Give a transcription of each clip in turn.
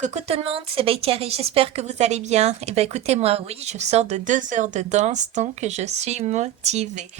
Coucou tout le monde, c'est Thierry, j'espère que vous allez bien. Eh ben écoutez, moi oui, je sors de 2 heures de danse, donc je suis motivée.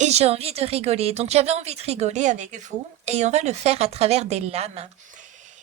Et j'ai envie de rigoler, donc j'avais envie de rigoler avec vous, et on va le faire à travers des lames.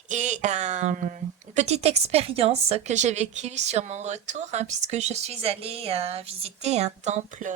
Et une petite expérience que j'ai vécue sur mon retour, hein, puisque je suis allée visiter un temple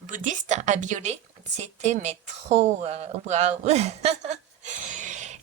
bouddhiste à Biolay. C'était mais trop waouh.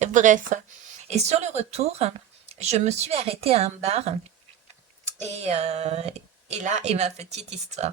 Bref. Et sur le retour, je me suis arrêtée à un bar et, euh, et là est ma petite histoire.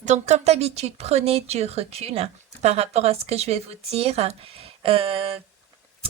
Donc, comme d'habitude, prenez du recul par rapport à ce que je vais vous dire. Euh,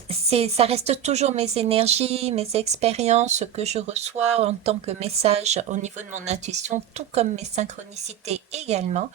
ça reste toujours mes énergies, mes expériences que je reçois en tant que message au niveau de mon intuition, tout comme mes synchronicités également.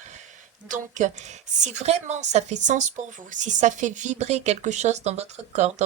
Donc, si vraiment ça fait sens pour vous, si ça fait vibrer quelque chose dans votre corps,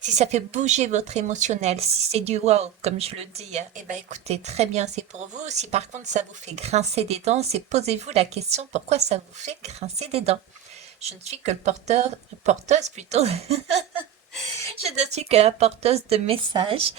si ça fait bouger votre émotionnel, si c'est du wow, comme je le dis, eh ben écoutez, très bien, c'est pour vous. Si par contre ça vous fait grincer des dents, c'est posez-vous la question pourquoi ça vous fait grincer des dents. Je ne suis que porteuse plutôt, je ne suis que la porteuse de messages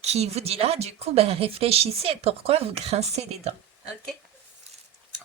qui vous dit là, du coup, ben réfléchissez pourquoi vous grincez des dents. Ok?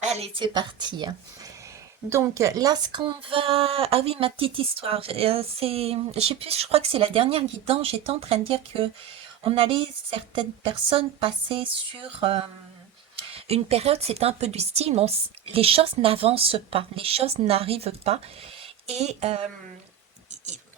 Allez, c'est parti, hein. Donc là, ce qu'on va... Ah oui, ma petite histoire. Je sais plus, je crois que c'est la dernière guidance. J'étais en train de dire que on allait, certaines personnes, passer sur une période, c'est un peu du style, les choses n'avancent pas, les choses n'arrivent pas. Et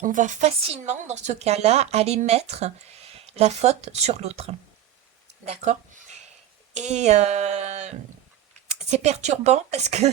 on va facilement, dans ce cas-là, aller mettre la faute sur l'autre. D'accord? Et c'est perturbant parce que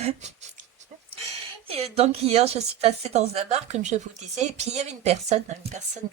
et donc hier, je suis passée dans un bar, comme je vous le disais, et puis il y avait une personne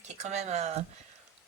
qui est quand même,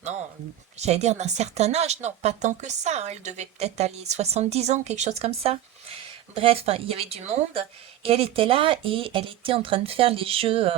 non, j'allais dire d'un certain âge, non, pas tant que ça, hein, elle devait peut-être aller 70 ans, quelque chose comme ça. Bref, il y avait du monde, et elle était là, et elle était en train de faire les jeux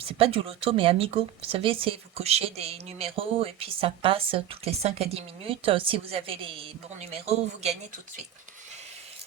c'est pas du loto, mais Amigo. Vous savez, c'est vous cochez des numéros, et puis ça passe toutes les 5 à 10 minutes. Si vous avez les bons numéros, vous gagnez tout de suite.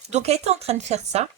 Donc elle était en train de faire ça,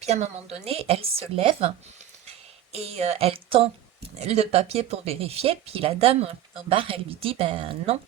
puis à un moment donné, elle se lève, et elle tend le papier pour vérifier. Puis la dame au bar, elle lui dit, ben non,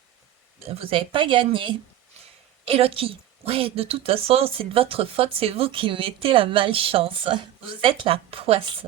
vous n'avez pas gagné. Et Lucky, ouais, de toute façon, c'est de votre faute, c'est vous qui mettez la malchance. Vous êtes la poisse.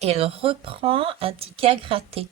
Et elle reprend un ticket à gratter.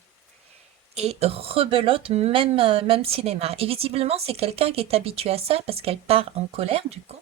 Et rebelote même cinéma. Et visiblement, c'est quelqu'un qui est habitué à ça parce qu'elle part en colère du coup.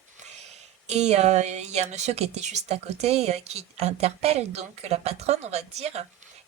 Et il y a un monsieur qui était juste à côté qui interpelle donc la patronne, on va dire,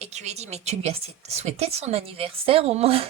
et qui lui dit, mais tu lui as souhaité son anniversaire au moins?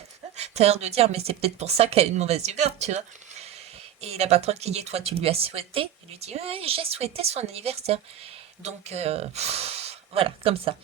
T'as l'air de dire, mais c'est peut-être pour ça qu'elle a une mauvaise humeur, tu vois. Et la patronne qui dit, toi, tu lui as souhaité? Il lui dit, oui, oui, j'ai souhaité son anniversaire. Donc, voilà, comme ça.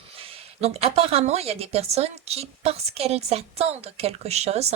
Donc, apparemment, il y a des personnes qui, parce qu'elles attendent quelque chose,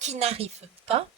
qui n'arrivent pas,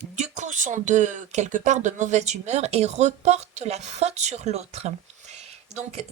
du coup, sont de quelque part de mauvaise humeur et reportent la faute sur l'autre. Donc,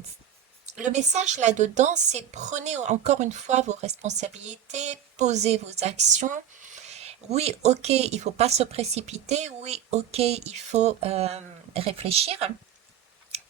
le message là-dedans, c'est prenez encore une fois vos responsabilités, posez vos actions. Oui, ok, il ne faut pas se précipiter. Oui, ok, il faut réfléchir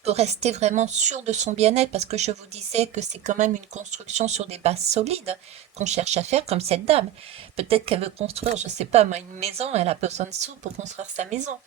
pour rester vraiment sûr de son bien-être, parce que je vous disais que c'est quand même une construction sur des bases solides qu'on cherche à faire, comme cette dame. Peut-être qu'elle veut construire, je ne sais pas, moi, une maison, elle a besoin de sous pour construire sa maison.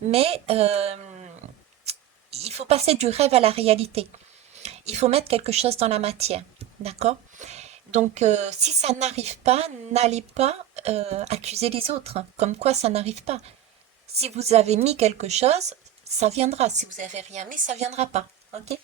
Mais il faut passer du rêve à la réalité. Il faut mettre quelque chose dans la matière, d'accord? Donc, si ça n'arrive pas, n'allez pas accuser les autres, comme quoi ça n'arrive pas. Si vous avez mis quelque chose, ça viendra. Si vous avez rien mis, ça viendra pas. Ok?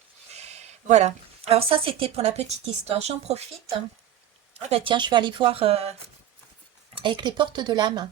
Voilà. Alors ça, c'était pour la petite histoire. J'en profite. Ah bah tiens, je vais aller voir avec les portes de l'âme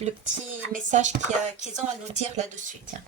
le petit message qu'ils ont à nous dire là-dessus. Tiens.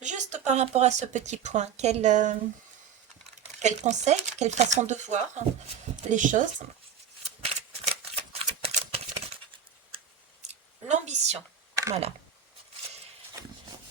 Juste par rapport à ce petit point, quel conseil, quelle façon de voir les choses. L'ambition. Voilà.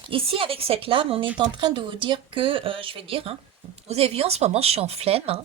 Ici, avec cette lame, on est en train de vous dire que, je vais dire, hein, vous avez vu en ce moment, je suis en flemme. Hein.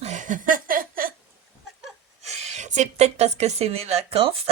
C'est peut-être parce que c'est mes vacances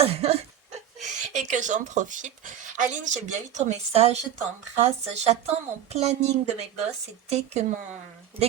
et que j'en profite. Aline, j'ai bien eu ton message, je t'embrasse. J'attends mon planning de mes boss et dès que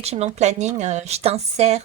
j'ai mon planning, je t'insère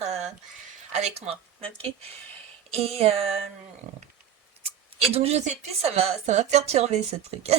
avec moi. Ok. Et, euh, et donc, je sais plus, ça m'a perturbé ce truc.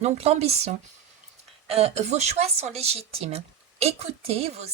Donc, l'ambition. Vos choix sont légitimes. Écoutez vos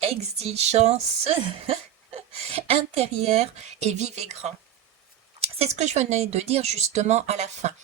exigences intérieures et vivez grand. C'est ce que je venais de dire justement à la fin.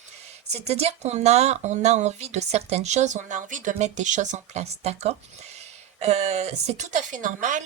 C'est-à-dire on a envie de certaines choses, on a envie de mettre des choses en place, d'accord? C'est tout à fait normal.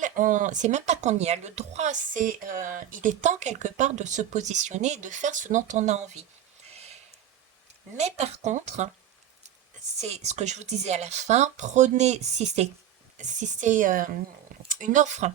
C'est même pas qu'on y a le droit, il est temps quelque part de se positionner et de faire ce dont on a envie. Mais par contre, c'est ce que je vous disais à la fin. Prenez si c'est une offre,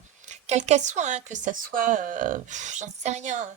quelle qu'elle soit, hein, que ça soit, j'en sais rien,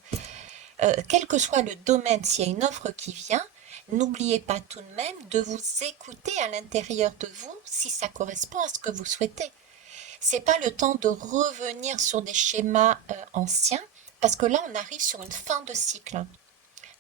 quel que soit le domaine, s'il y a une offre qui vient, n'oubliez pas tout de même de vous écouter à l'intérieur de vous si ça correspond à ce que vous souhaitez. C'est pas le temps de revenir sur des schémas anciens, parce que là, on arrive sur une fin de cycle.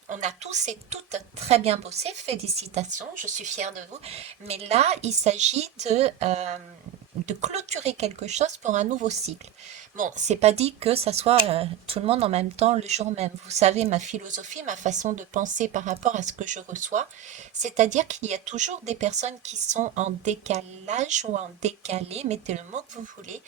On a tous et toutes très bien bossé, félicitations, je suis fière de vous. Mais là, il s'agit de clôturer quelque chose pour un nouveau cycle. Bon, c'est pas dit que ça soit tout le monde en même temps le jour même. Vous savez ma philosophie, ma façon de penser par rapport à ce que je reçois, c'est-à-dire qu'il y a toujours des personnes qui sont en décalage ou en décalé, mettez le mot que vous voulez,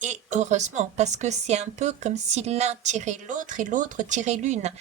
et heureusement, parce que c'est un peu comme si l'un tirait l'autre et l'autre tirait l'une.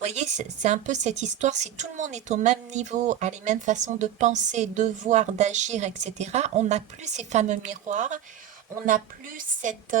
Vous voyez, c'est un peu cette histoire, si tout le monde est au même niveau, a les mêmes façons de penser, de voir, d'agir, etc., on n'a plus ces fameux miroirs, on n'a plus cette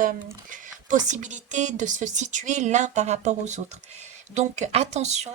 possibilité de se situer l'un par rapport aux autres. Donc attention,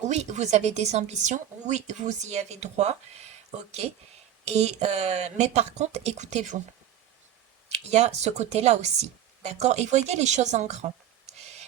oui, vous avez des ambitions, oui, vous y avez droit, ok, mais par contre, écoutez-vous, il y a ce côté-là aussi, d'accord, et voyez les choses en grand.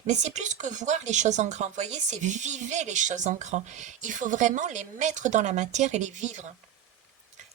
Mais c'est plus que voir les choses en grand, vous voyez, c'est vivre les choses en grand. Il faut vraiment les mettre dans la matière et les vivre.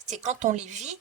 C'est quand on les vit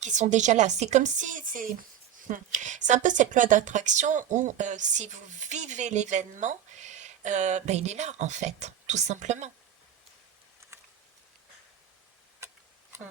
qu'ils sont déjà là. C'est comme si c'est un peu cette loi d'attraction où si vous vivez l'événement, ben, il est là en fait, tout simplement. Hmm.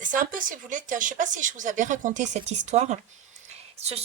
C'est un peu, si vous voulez, tiens, je ne sais pas si je vous avais raconté cette histoire. C'est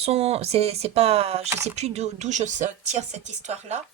pas, je sais plus d'où je tire cette histoire-là.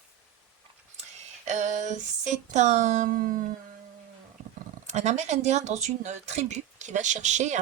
C'est un Amérindien dans une tribu qui va chercher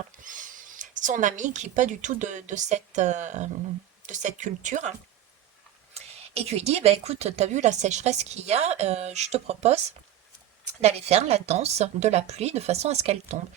son ami qui n'est pas du tout de cette culture et qui lui dit, bah, écoute, t'as vu la sécheresse qu'il y a, je te propose d'aller faire la danse de la pluie de façon à ce qu'elle tombe.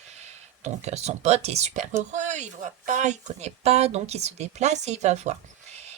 Donc son pote est super heureux, il voit pas, il connaît pas, donc il se déplace et il va voir.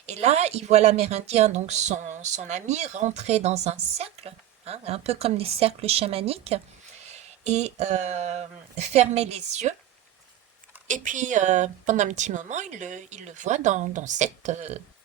Et là, il voit l'Amérindien, donc son ami, rentrer dans un cercle, hein, un peu comme les cercles chamaniques, et fermer les yeux. Et puis, pendant un petit moment, il le voit dans cette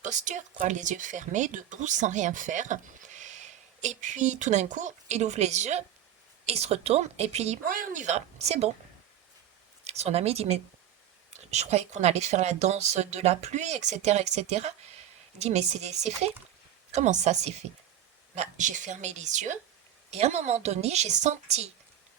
posture, quoi, les yeux fermés, debout, sans rien faire. Et puis, tout d'un coup, il ouvre les yeux, il se retourne, et puis il dit, ouais, on y va, c'est bon. Son ami dit, mais je croyais qu'on allait faire la danse de la pluie, etc., etc. Il dit, mais c'est fait. Comment ça, c'est fait? Bah, j'ai fermé les yeux, et à un moment donné, j'ai senti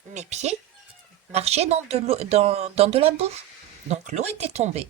mes pieds marcher dans de l'eau, dans de la boue. Donc l'eau était tombée.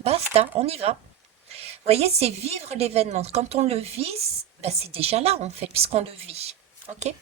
Basta, on y va. Vous voyez, c'est vivre l'événement. Quand on le vit, bah, c'est déjà là en fait, puisqu'on le vit. Ok.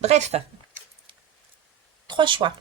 Bref, trois choix.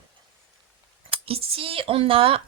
Ici, on a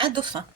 un dauphin.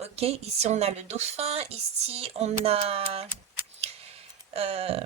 Ok. Ici, on a le dauphin. Ici, on a euh,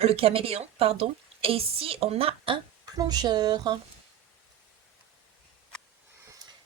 le caméléon, pardon. Et ici, on a un plongeur.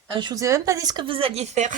Je vous ai même pas dit ce que vous alliez faire.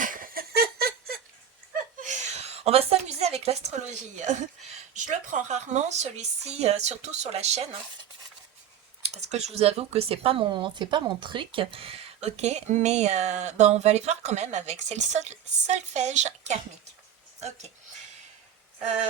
On va s'amuser avec l'astrologie. Je le prends rarement, celui-ci, surtout sur la chaîne, hein, parce que je vous avoue que c'est pas mon truc. Ok, mais ben, on va aller voir quand même avec. C'est le solfège karmique. Ok.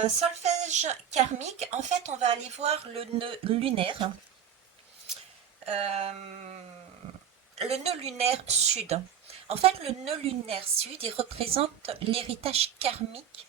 Solfège karmique, en fait, on va aller voir le nœud lunaire. Euh, le nœud lunaire sud. En fait, le nœud lunaire sud, il représente l'héritage karmique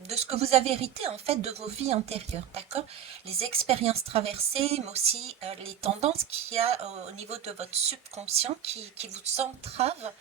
de ce que vous avez hérité en fait de vos vies antérieures, d'accord? Les expériences traversées, mais aussi les tendances qu'il y a au niveau de votre subconscient qui vous entravent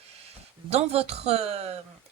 dans votre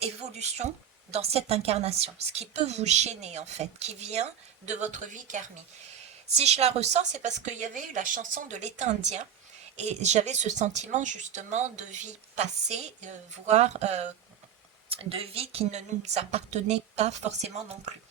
évolution dans cette incarnation, ce qui peut vous gêner en fait, qui vient de votre vie karmique. Si je la ressens, c'est parce qu'il y avait eu la chanson de l'État indien et j'avais ce sentiment justement de vie passée, voire de vie qui ne nous appartenait pas forcément non plus.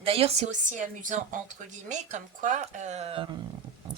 D'ailleurs, c'est aussi amusant, entre guillemets, comme quoi,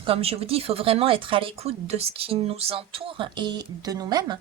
comme je vous dis, il faut vraiment être à l'écoute de ce qui nous entoure et de nous-mêmes.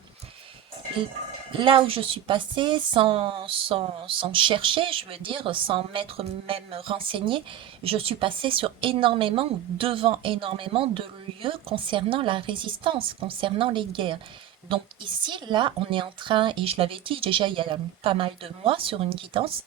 Là où je suis passée, sans chercher, je veux dire, sans m'être même renseignée, je suis passée sur énormément ou devant énormément de lieux concernant la résistance, concernant les guerres. Donc ici, là, on est en train, et je l'avais dit déjà il y a pas mal de mois sur une guidance,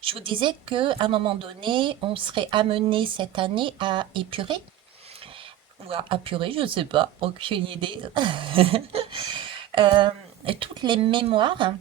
je vous disais qu'à un moment donné, on serait amené cette année à épurer, ou à apurer, je ne sais pas, aucune idée, euh, toutes les mémoires,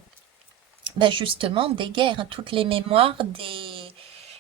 ben justement, des guerres, hein, toutes les mémoires des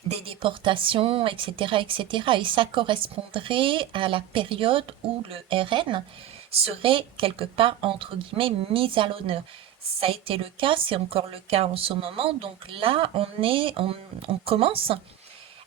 déportations, etc., etc. Et ça correspondrait à la période où le RN serait quelque part, entre guillemets, mis à l'honneur. Ça a été le cas, c'est encore le cas en ce moment. Donc là, on commence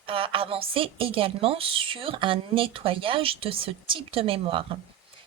à avancer également sur un nettoyage de ce type de mémoire.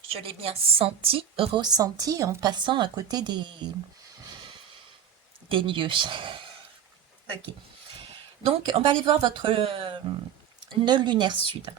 Je l'ai bien senti, ressenti en passant à côté des lieux. Ok. Donc, on va aller voir votre nœud lunaire sud.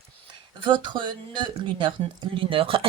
Votre nœud lunaire lunaire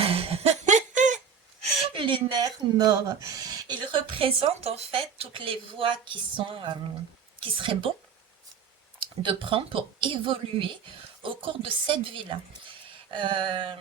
nord. Il représente en fait toutes les voies qui seraient bon de prendre pour évoluer au cours de cette vie-là. Euh,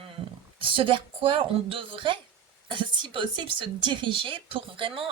ce vers quoi on devrait, si possible, se diriger pour vraiment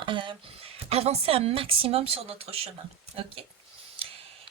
avancer un maximum sur notre chemin. Ok.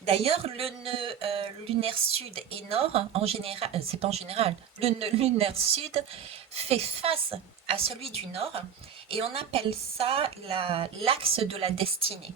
D'ailleurs, le nœud lunaire sud et nord, en général, c'est pas en général, le nœud lunaire sud fait face à celui du nord et on appelle ça l'axe de la destinée.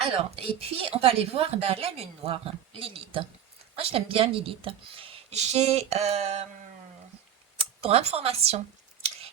Alors, et puis on va aller voir ben, la lune noire, Lilith. Moi, je l'aime bien Lilith. J'ai, pour information,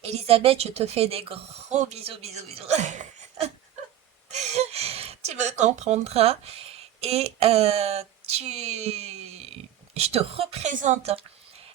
Elisabeth, je te fais des gros bisous, bisous, bisous. Tu me comprendras. Et je te représente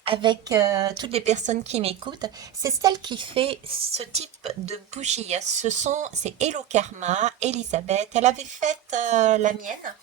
avec toutes les personnes qui m'écoutent. C'est celle qui fait ce type de bougie. C'est Hello Karma, Elisabeth. Elle avait fait la mienne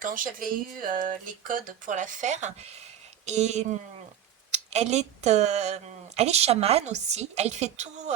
quand j'avais eu les codes pour la faire. Et elle est chamane aussi. Elle fait tout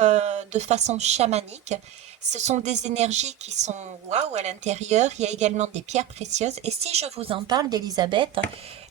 de façon chamanique. Ce sont des énergies qui sont waouh à l'intérieur. Il y a également des pierres précieuses. Et si je vous en parle d'Elisabeth,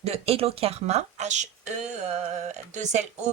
de Hello Karma, H-E-2-L-O,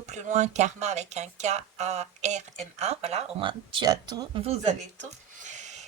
plus loin, Karma avec un K-A-R-M-A, voilà, au moins tu as tout, vous avez tout,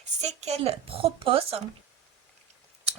c'est qu'elle propose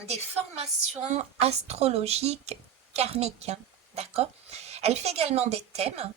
des formations astrologiques karmiques, d'accord? Elle fait également des thèmes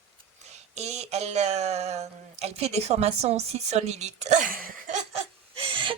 et elle fait des formations aussi sur Lilith.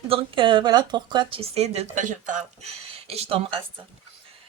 Donc voilà pourquoi tu sais de quoi je parle. Et je t'embrasse.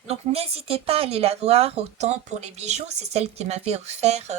Donc n'hésitez pas à aller la voir, autant pour les bijoux, c'est celle qui m'avait offert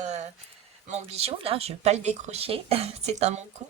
mon bijou, là, je ne vais pas le décrocher, c'est à mon cou.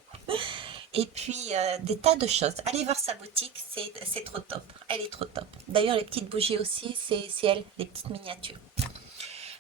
Et puis des tas de choses. Allez voir sa boutique, c'est trop top, elle est trop top. D'ailleurs les petites bougies aussi, c'est elle, les petites miniatures.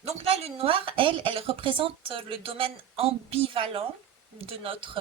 Donc la lune noire, elle représente le domaine ambivalent de notre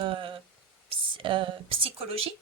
psychologie.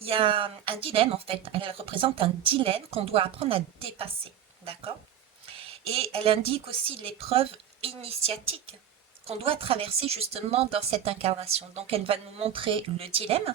Il y a un dilemme en fait, elle représente un dilemme qu'on doit apprendre à dépasser, d'accord? Et elle indique aussi l'épreuve initiatique qu'on doit traverser justement dans cette incarnation. Donc elle va nous montrer le dilemme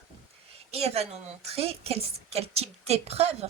et elle va nous montrer quel type d'épreuve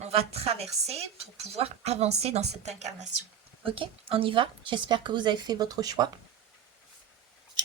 on va traverser pour pouvoir avancer dans cette incarnation. Ok, on y va. J'espère que vous avez fait votre choix.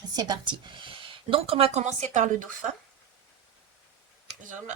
C'est parti. Donc on va commencer par le dauphin. Zoom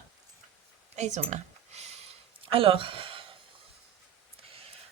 et zoom. Alors,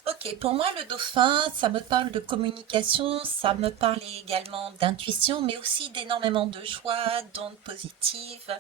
Ok, pour moi, le dauphin, ça me parle de communication, ça me parle également d'intuition, mais aussi d'énormément de joie, d'ondes positives.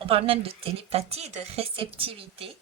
On parle même de télépathie, de réceptivité.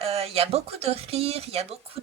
Il y a beaucoup de rire, il y a beaucoup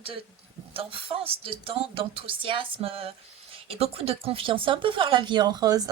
d'enfance dedans, d'enthousiasme et beaucoup de confiance. C'est un peu voir la vie en rose.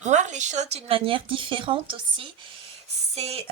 Voir les choses d'une manière différente aussi. C'est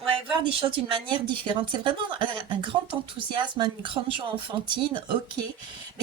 ouais, voir les choses d'une manière différente. C'est vraiment un grand enthousiasme, une grande joie enfantine, ok. Mais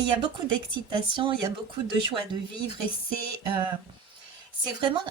il y a beaucoup d'excitation, il y a beaucoup de joie de vivre et c'est vraiment.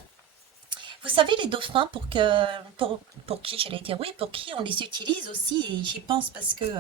Vous savez, les dauphins, pour qui, j'allais dire oui, pour qui on les utilise aussi, et j'y pense parce que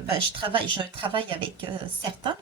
bah, je travaille avec certains,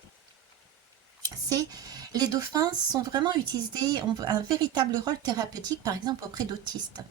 c'est les dauphins sont vraiment utilisés, ont un véritable rôle thérapeutique, par exemple auprès d'autistes,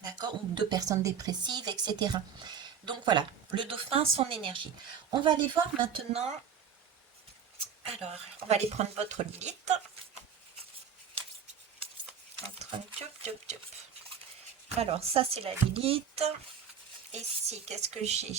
d'accord, ou de personnes dépressives, etc. Donc voilà, le dauphin, son énergie. On va aller voir maintenant. Alors, on va aller prendre votre Lilith. Alors, ça, c'est la Lilith. Ici, qu'est-ce que j'ai?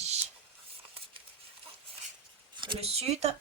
Le sud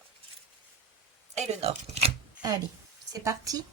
et le nord. Allez, c'est parti.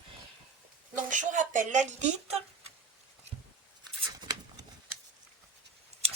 Donc, je vous rappelle, la Lilith,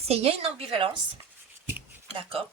il y a une ambivalence, d'accord?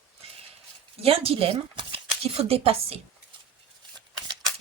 Il y a un dilemme qu'il faut dépasser.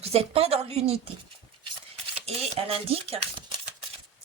Vous n'êtes pas dans l'unité. Et elle indique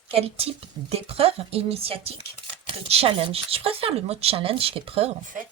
quel type d'épreuve initiatique, de challenge. Je préfère le mot challenge qu'épreuve en fait.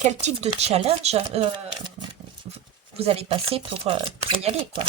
Quel type de challenge vous allez passer pour y aller, quoi.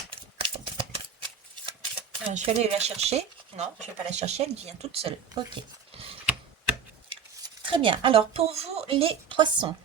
Je vais aller la chercher. Non, je ne vais pas la chercher, elle vient toute seule. Ok. Très bien. Alors, pour vous, les poissons,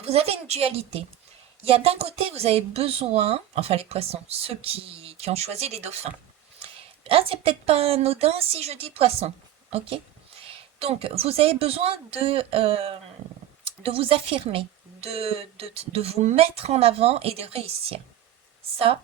vous avez une dualité. Il y a d'un côté, vous avez besoin, enfin les poissons, ceux qui ont choisi les dauphins. Ah, c'est peut-être pas anodin si je dis poisson. Ok. Donc, vous avez besoin de vous affirmer, de vous mettre en avant et de réussir. Ça,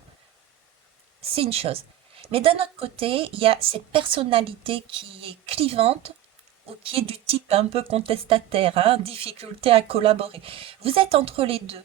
c'est une chose. Mais d'un autre côté, il y a cette personnalité qui est clivante ou qui est du type un peu contestataire, hein, difficulté à collaborer. Vous êtes entre les deux.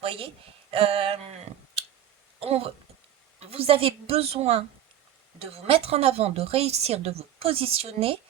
Voyez, vous avez besoin de vous mettre en avant, de réussir, de vous positionner,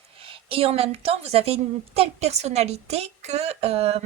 et en même temps, vous avez une telle personnalité que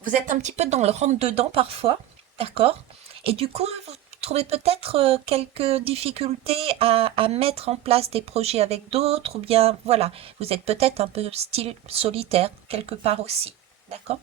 vous êtes un petit peu dans le rentre-dedans parfois, d'accord? Et du coup, vous trouvez peut-être quelques difficultés à mettre en place des projets avec d'autres, ou bien, voilà, vous êtes peut-être un peu style solitaire, quelque part aussi, d'accord?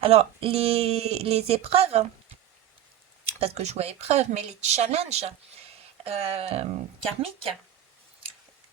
Alors, les épreuves, parce que je vois épreuves, mais les challenges karmiques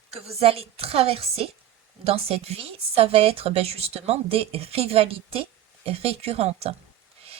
que vous allez traverser dans cette vie, ça va être ben, justement des rivalités récurrentes.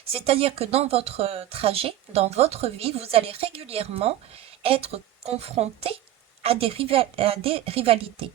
C'est-à-dire que dans votre trajet, dans votre vie, vous allez régulièrement être confronté à des rivalités,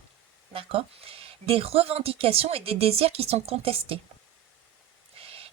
d'accord? Des revendications et des désirs qui sont contestés.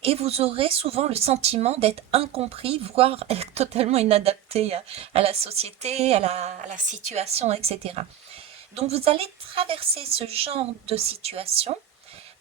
Et vous aurez souvent le sentiment d'être incompris, voire totalement inadapté à la société, à la situation, etc. Donc vous allez traverser ce genre de situation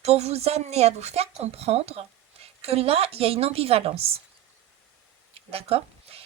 pour vous amener à vous faire comprendre que là, il y a une ambivalence. D'accord?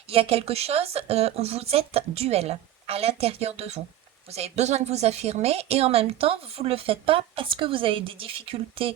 Il y a quelque chose où vous êtes duel à l'intérieur de vous. Vous avez besoin de vous affirmer et en même temps, vous ne le faites pas parce que vous avez des difficultés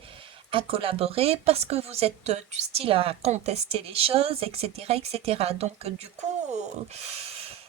à collaborer, parce que vous êtes du style à contester les choses, etc., etc. Donc, du coup,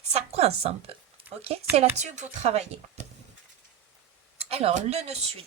ça coince un peu. Ok? C'est là-dessus que vous travaillez. Alors, le nœud sud.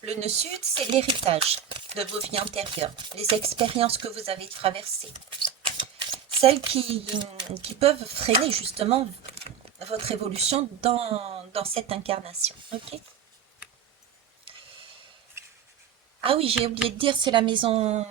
Le nœud sud, c'est l'héritage de vos vies antérieures, les expériences que vous avez traversées, celles qui peuvent freiner justement votre évolution dans cette incarnation. Ok? Ah oui, j'ai oublié de dire, c'est la maison,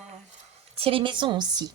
c'est les maisons aussi.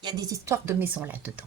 Il y a des histoires de maisons là-dedans.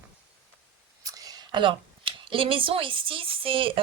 Alors, les maisons ici, c'est,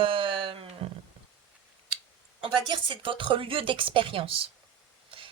on va dire, c'est votre lieu d'expérience.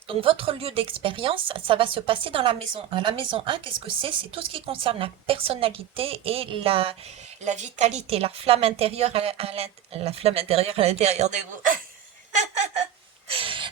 Donc, votre lieu d'expérience, ça va se passer dans la maison 1. La maison 1, qu'est-ce que c'est? C'est tout ce qui concerne la personnalité et la vitalité, la flamme intérieure à l'intérieur de vous.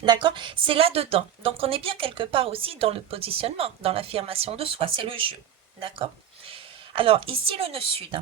D'accord? C'est là-dedans. Donc, on est bien quelque part aussi dans le positionnement, dans l'affirmation de soi. C'est le jeu. D'accord? Alors, ici, le nœud sud.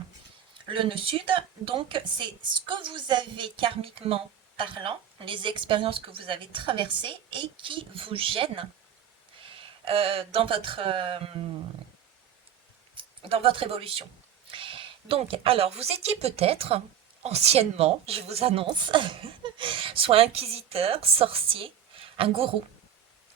Le nœud sud, donc, c'est ce que vous avez karmiquement parlant, les expériences que vous avez traversées et qui vous gênent dans votre évolution. Donc, alors, vous étiez peut-être, anciennement, je vous annonce, soit inquisiteur, sorcier, un gourou,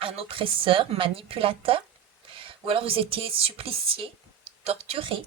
un oppresseur, manipulateur, ou alors vous étiez supplicié, torturé,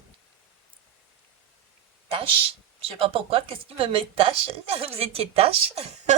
tâche. Je sais pas pourquoi, qu'est-ce qu'il me met tâche? Vous étiez tâche. Je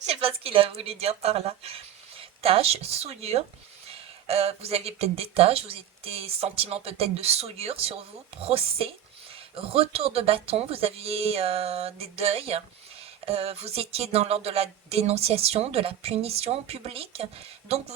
sais pas ce qu'il a voulu dire par là. Tâche, souillure. Vous aviez peut-être des tâches, vous étiez sentiment peut-être de souillure sur vous, procès, retour de bâton, vous aviez des deuils, vous étiez dans l'ordre de la dénonciation, de la punition publique. Donc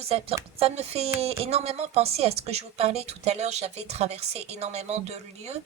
ça me fait énormément penser à ce que je vous parlais tout à l'heure. J'avais traversé énormément de lieux,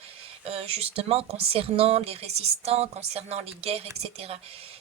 justement concernant les résistants, concernant les guerres, etc.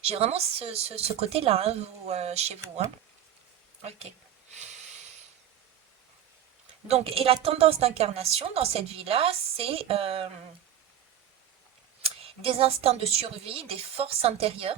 J'ai vraiment ce côté-là, hein, chez vous. Hein. Ok. Donc, et la tendance d'incarnation dans cette vie-là, c'est des instincts de survie, des forces intérieures.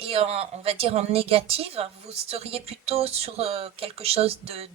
Et on va dire en négative, vous seriez plutôt sur quelque chose de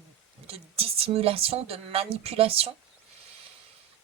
dissimulation, de manipulation,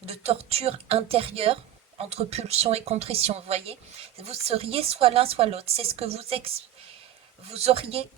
de torture intérieure entre pulsion et contrition, vous voyez. Vous seriez soit l'un, soit l'autre. C'est ce que vous auriez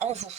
en vous.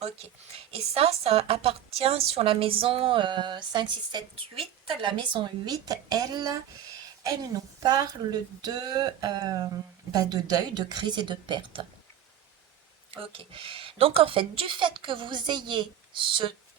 Ok. Et ça appartient sur la maison 5, 6, 7, 8. La maison 8, elle nous parle de deuil, de crise et de perte. Ok. Donc en fait, du fait que vous ayez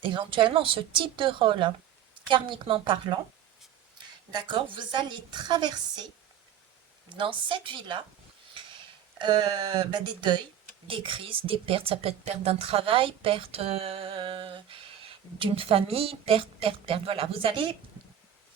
éventuellement ce type de rôle, hein, karmiquement parlant, d'accord, vous allez traverser dans cette vie-là des deuils, des crises, des pertes. Ça peut être perte d'un travail, perte d'une famille, perte. Voilà, vous allez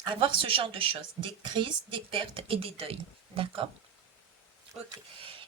avoir ce genre de choses, des crises, des pertes et des deuils. D'accord? Ok.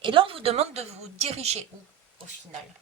Et là, on vous demande de vous diriger où, au final?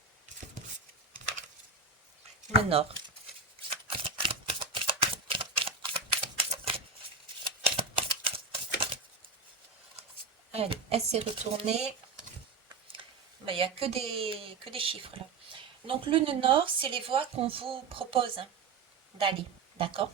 Le nord. Allez, elle s'est retournée. Il n'y a que des chiffres là. Donc, le nord, c'est les voies qu'on vous propose d'aller. D'accord?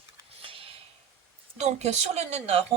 Donc, sur le nœud nord,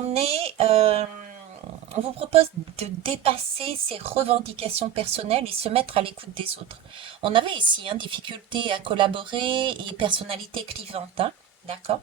on vous propose de dépasser ses revendications personnelles et se mettre à l'écoute des autres. On avait ici difficulté à collaborer et personnalité clivante, hein, d'accord.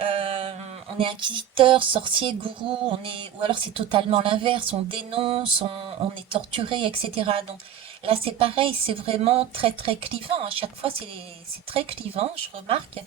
On est inquisiteur, sorcier, gourou, ou alors c'est totalement l'inverse, on dénonce, on est torturé, etc. Donc là c'est pareil, c'est vraiment très très clivant. À chaque fois c'est très clivant, je remarque.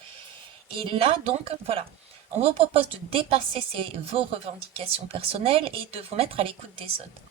Et là donc voilà, on vous propose de dépasser vos revendications personnelles et de vous mettre à l'écoute des autres,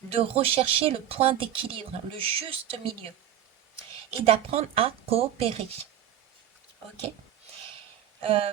de rechercher le point d'équilibre, le juste milieu, et d'apprendre à coopérer. Ok?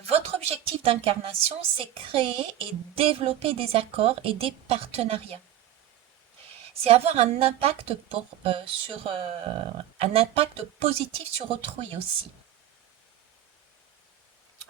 Votre objectif d'incarnation, c'est créer et développer des accords et des partenariats. C'est avoir un impact un impact positif sur autrui aussi.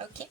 Ok.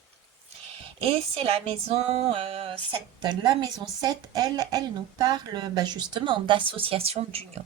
Et c'est la maison 7. La maison 7, elle nous parle justement d'association d'union.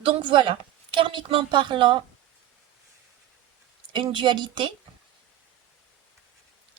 Donc voilà, karmiquement parlant, une dualité,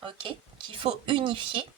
ok, qu'il faut unifier.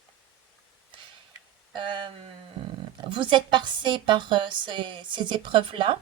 Vous êtes passé par ces épreuves-là.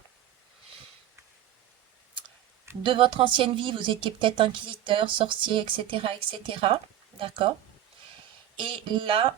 De votre ancienne vie, vous étiez peut-être inquisiteur, sorcier, etc., etc. D'accord? Et là,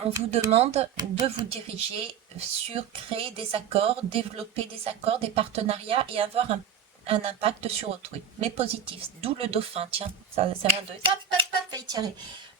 on vous demande de vous diriger sur créer des accords, développer des accords, des partenariats et avoir un impact sur autrui, mais positif. D'où le dauphin, tiens, ça vient de... Hop, tirer.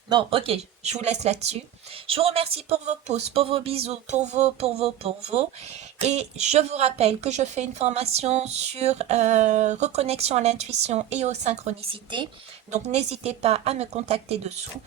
Bon, ok, je vous laisse là-dessus. Je vous remercie pour vos pouces, pour vos bisous, pour vos. Et je vous rappelle que je fais une formation sur reconnexion à l'intuition et aux synchronicités. Donc, n'hésitez pas à me contacter dessous.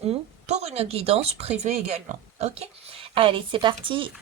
ou pour une guidance privée également. Ok? Allez, c'est parti.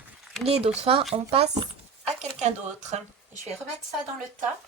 Les dauphins, on passe à quelqu'un d'autre. Je vais remettre ça dans le tas.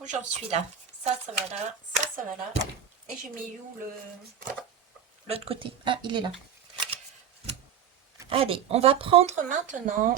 Où j'en suis là? Ça va là. Ça va là. Et j'ai mis où l'autre côté? Ah, il est là. Allez, on va prendre maintenant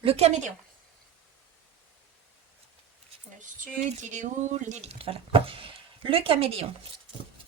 le caméléon. Le sud, il est où? Lilith, voilà. Le caméléon.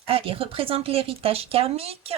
Allez, représente l'héritage karmique,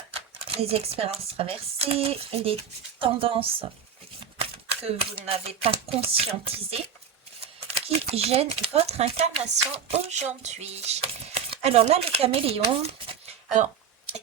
les expériences traversées, les tendances que vous n'avez pas conscientisées qui gênent votre incarnation aujourd'hui. Alors là, le caméléon. Alors,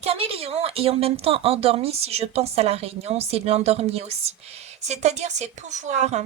caméléon et en même temps endormi, si je pense à la réunion, c'est de l'endormi aussi. C'est-à-dire, c'est pouvoir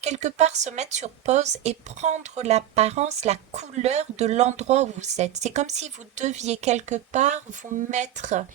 quelque part se mettre sur pause et prendre l'apparence, la couleur de l'endroit où vous êtes. C'est comme si vous deviez quelque part vous mettre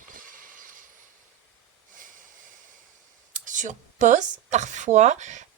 sur pause, parfois,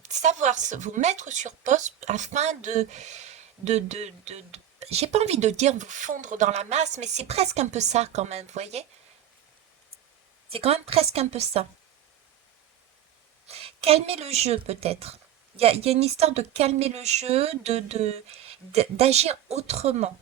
savoir vous mettre sur pause afin j'ai pas envie de dire vous fondre dans la masse, mais c'est presque un peu ça quand même, vous voyez? C'est quand même presque un peu ça. Calmer le jeu peut-être. Il y a une histoire de calmer le jeu, d'agir autrement.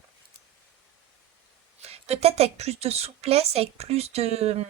Peut-être avec plus de souplesse, avec plus de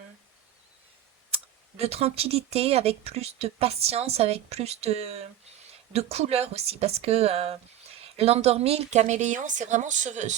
tranquillité, avec plus de patience, avec plus de couleur aussi. Parce que l'endormi, le caméléon, c'est vraiment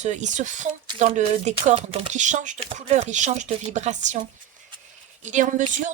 il se fond dans le décor. Donc il change de couleur, il change de vibration. Il est en mesure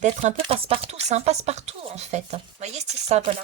d'être un peu passe-partout. C'est un passe-partout en fait. Vous voyez, c'est ça, voilà.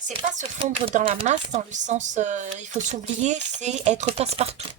C'est pas se fondre dans la masse dans le sens il faut s'oublier, c'est être passe-partout.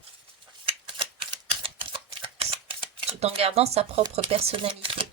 Tout en gardant sa propre personnalité.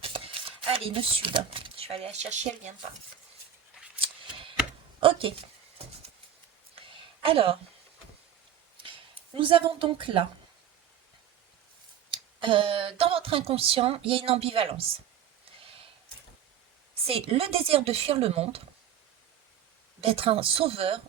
Allez, le sud. Je vais aller la chercher, elle vient pas. Ok. Alors, nous avons donc là, dans votre inconscient, il y a une ambivalence. C'est le désir de fuir le monde, d'être un sauveur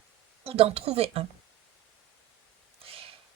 ou d'en trouver un.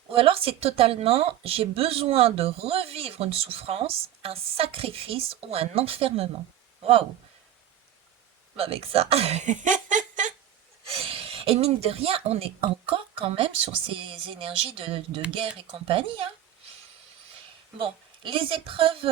Ou alors c'est totalement, j'ai besoin de revivre une souffrance, un sacrifice ou un enfermement. Waouh! Avec ça. Et mine de rien, on est encore quand même sur ces énergies de guerre et compagnie. Hein. Bon, les épreuves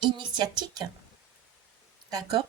initiatiques, d'accord,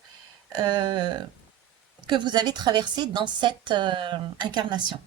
que vous avez traversées dans cette incarnation.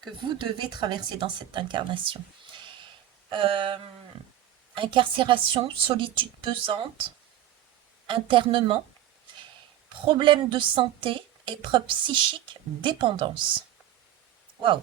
Que vous devez traverser dans cette incarnation. Incarcération, solitude pesante, internement, problèmes de santé, épreuves psychiques, dépendance. Waouh!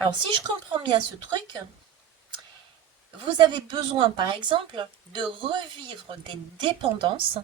Alors, si je comprends bien ce truc, vous avez besoin, par exemple, de revivre des dépendances,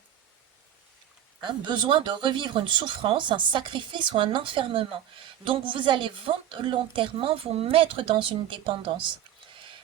besoin de revivre une souffrance, un sacrifice ou un enfermement. Donc, vous allez volontairement vous mettre dans une dépendance.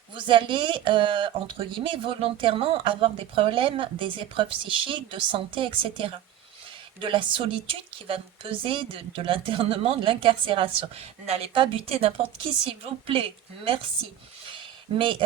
Vous allez, entre guillemets, volontairement avoir des problèmes, des épreuves psychiques, de santé, etc. De la solitude qui va vous peser, de l'internement, de l'incarcération. N'allez pas buter n'importe qui, s'il vous plaît. Merci. Mais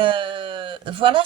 voilà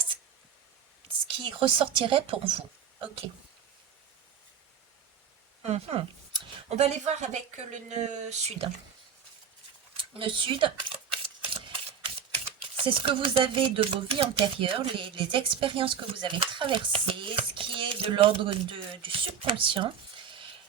ce qui ressortirait pour vous. Ok. On va aller voir avec le nœud sud. Nœud sud, c'est ce que vous avez de vos vies antérieures, les expériences que vous avez traversées, ce qui est de l'ordre du subconscient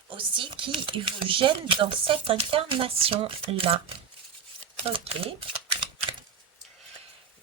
aussi, qui vous gêne dans cette incarnation-là. Ok.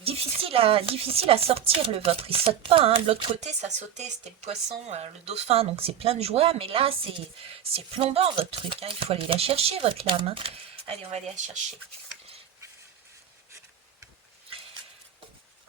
Difficile à sortir le vôtre. Il saute pas. Hein. De l'autre côté, ça sautait, c'était le poisson, le dauphin, donc c'est plein de joie. Mais là, c'est plombant votre truc. Hein. Il faut aller la chercher, votre lame. Hein. Allez, on va aller la chercher.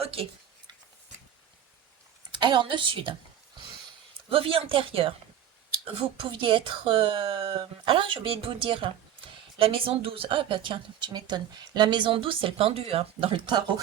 Ok. Alors, nœud sud. Vos vies antérieures. Vous pouviez être... Ah là, j'ai oublié de vous dire. Là. La maison 12. Ah bah tiens, tu m'étonnes. La maison 12, c'est le pendu hein, dans le tarot.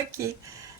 Ok.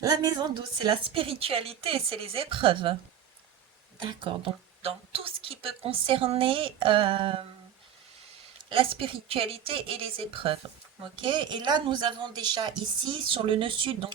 La maison 12, c'est la spiritualité et c'est les épreuves. D'accord. Donc, dans tout ce qui peut concerner la spiritualité et les épreuves. Ok. Et là, nous avons déjà ici, sur le nœud sud, donc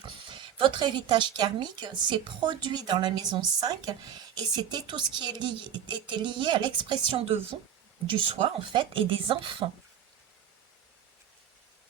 votre héritage karmique s'est produit dans la maison 5 et c'était tout ce qui était lié à l'expression de vous, du soi en fait, et des enfants.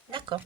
D'accord.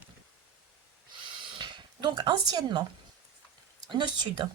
Donc, anciennement, nœud sud,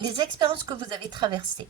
les expériences que vous avez traversées.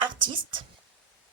Artiste,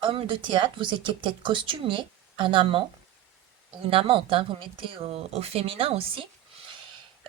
homme de théâtre, vous étiez peut-être costumier, un amant, ou une amante, hein, vous mettez au féminin aussi.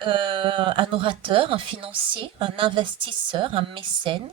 Un orateur, un financier, un investisseur, un mécène.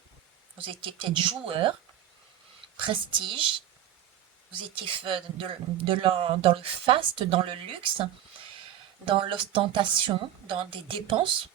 Vous étiez peut-être joueur, prestige. Vous étiez dans le faste, dans le luxe, dans l'ostentation, dans des dépenses,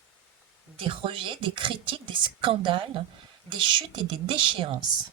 des rejets, des critiques, des scandales, des chutes et des déchéances.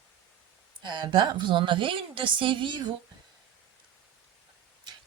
Vous en avez une de ces vies, vous.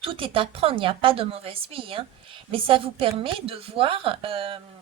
Tout est à prendre, il n'y a pas de mauvaise vie, hein. Mais ça vous permet de voir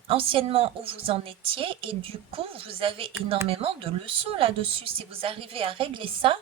anciennement où vous en étiez et du coup, vous avez énormément de leçons là-dessus. Si vous arrivez à régler ça,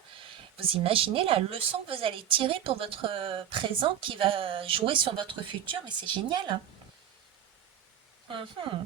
vous imaginez la leçon que vous allez tirer pour votre présent qui va jouer sur votre futur, mais c'est génial, hein. Mhm.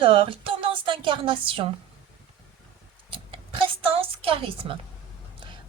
Alors, tendance d'incarnation, prestance, charisme.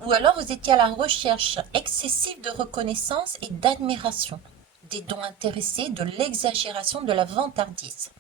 Ou alors vous étiez à la recherche excessive de reconnaissance et d'admiration, des dons intéressés, de l'exagération, de la vantardise.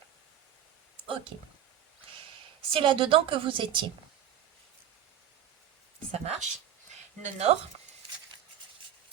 Ok. C'est là-dedans que vous étiez. Ça marche. Le nord,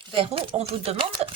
vers où on vous demande,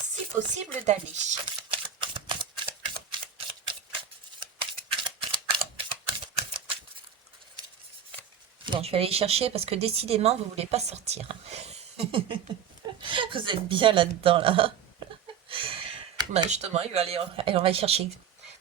si possible, d'aller. Bon, je vais aller chercher parce que décidément, vous ne voulez pas sortir. Vous êtes bien là-dedans, là. Justement, il va aller, allez, on va y chercher.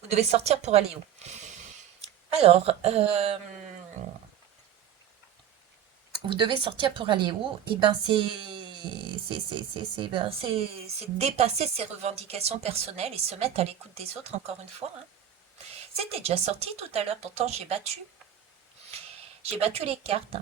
Vous devez sortir pour aller où? Alors, vous devez sortir pour aller où? Eh ben, c'est dépasser ses revendications personnelles et se mettre à l'écoute des autres, encore une fois, hein. C'était déjà sorti tout à l'heure, pourtant j'ai battu. J'ai battu les cartes.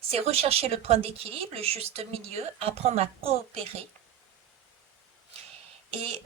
C'est rechercher le point d'équilibre, le juste milieu, apprendre à coopérer. Et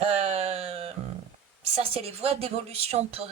ça, c'est les voies d'évolution pour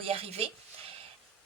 y arriver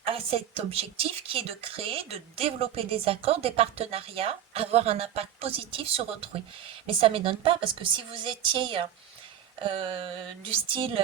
à cet objectif qui est de créer, de développer des accords, des partenariats, avoir un impact positif sur autrui. Mais ça ne m'étonne pas parce que si vous étiez du style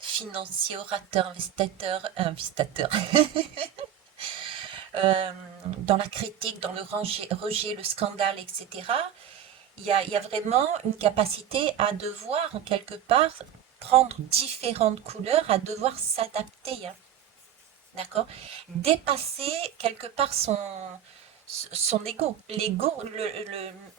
financier, orateur, investisseur, dans la critique, dans le rejet, le scandale, etc., il y a vraiment une capacité à devoir, en quelque part, prendre différentes couleurs, à devoir s'adapter, hein. D'accord? Dépasser quelque part son ego. L'ego,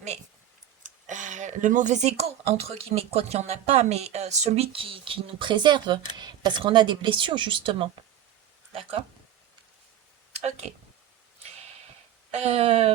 mais le mauvais ego, entre guillemets, quoi qu'il n'y en a pas, mais celui qui nous préserve, parce qu'on a des blessures, justement. D'accord? Ok.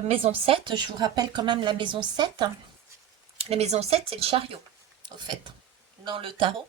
Maison 7, je vous rappelle quand même la maison 7. La maison 7, c'est le chariot, au fait, dans le tarot.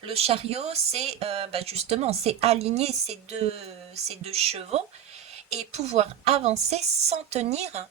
Le chariot, c'est justement, c'est aligner ces deux chevaux et pouvoir avancer sans tenir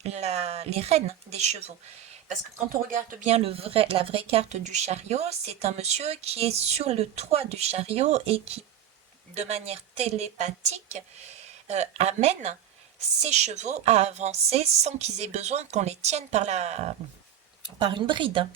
les rênes des chevaux. Parce que quand on regarde bien la vraie carte du chariot, c'est un monsieur qui est sur le toit du chariot et qui, de manière télépathique, amène ses chevaux à avancer sans qu'ils aient besoin qu'on les tienne par une bride.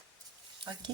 Ok.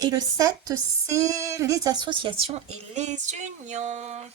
Et le 7, c'est les associations et les unions.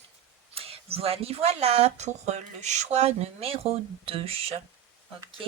Voilà pour le choix numéro 2. Ok.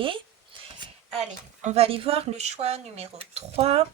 Allez, on va aller voir le choix numéro 3.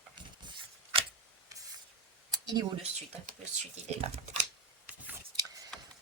Il est où le sud? Le sud, il est là.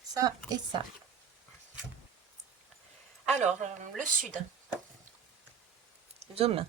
Ça et ça. Alors, le sud. Zoom.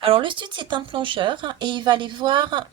Alors, le sud, c'est un plongeur et il va aller voir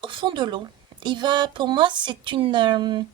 au fond de l'eau. Pour moi, c'est une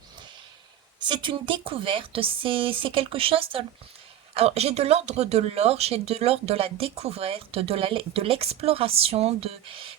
découverte, c'est quelque chose. Alors, j'ai de l'ordre de l'or, j'ai de l'ordre de la découverte, de l'exploration,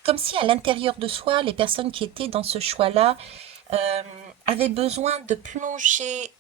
comme si à l'intérieur de soi, les personnes qui étaient dans ce choix-là euh, avaient besoin de plonger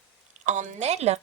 en elles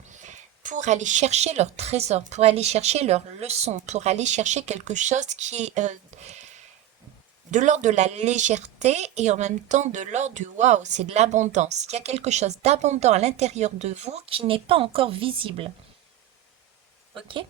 pour aller chercher leur trésor, pour aller chercher leur leçon, pour aller chercher quelque chose qui est de l'ordre de la légèreté et en même temps de l'ordre du waouh, c'est de l'abondance. Il y a quelque chose d'abondant à l'intérieur de vous qui n'est pas encore visible. Ok?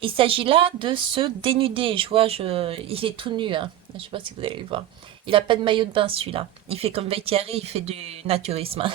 Il s'agit là de se dénuder. Je vois, il est tout nu, hein. Je ne sais pas si vous allez le voir. Il n'a pas de maillot de bain, celui-là. Il fait comme Vecchiari, il fait du naturisme.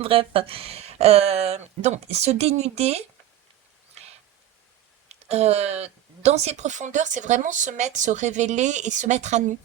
Bref. Donc, se dénuder, euh, dans ses profondeurs, c'est vraiment se mettre, se révéler et se mettre à nu.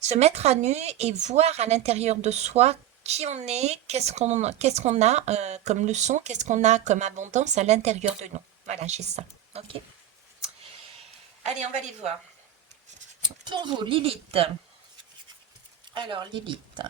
Se mettre à nu et voir à l'intérieur de soi qui on est, qu'est-ce qu'on a comme leçon, qu'est-ce qu'on a comme abondance à l'intérieur de nous. Voilà, j'ai ça. Ok. Allez, on va les voir. Pour vous, Lilith. Alors, Lilith.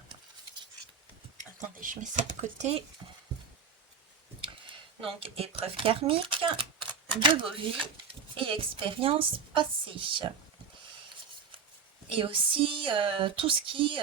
Attendez, je mets ça de côté. Donc, épreuve karmique de vos vies et expériences passées. Et aussi tout ce qui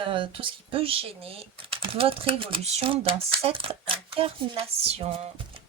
peut gêner votre évolution dans cette incarnation.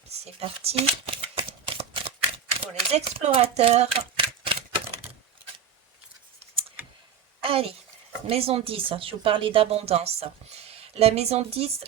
C'est parti pour les explorateurs. Allez, maison 10, je vous parlais d'abondance. La maison 10,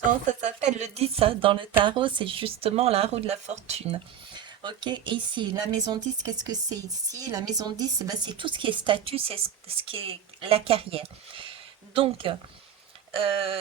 comment ça s'appelle le 10 hein, dans le tarot, c'est justement la roue de la fortune. Ok, et ici, la maison 10, qu'est-ce que c'est ici? La maison 10, ben, c'est tout ce qui est statut, c'est ce qui est la carrière. Donc,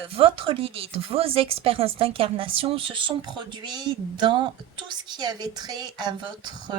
votre Lilith, vos expériences d'incarnation se sont produits dans tout ce qui avait trait à votre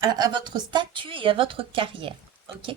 à votre statut et à votre carrière. Ok.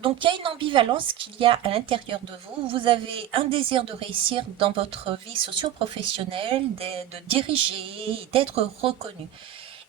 Donc il y a une ambivalence qu'il y a à l'intérieur de vous. Vous avez un désir de réussir dans votre vie socio-professionnelle, de diriger, d'être reconnu.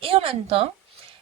Et en même temps,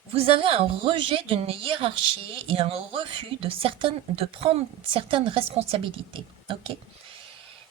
vous avez un rejet d'une hiérarchie et un refus de prendre certaines responsabilités. Ok.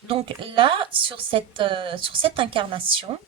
Donc là, sur cette incarnation,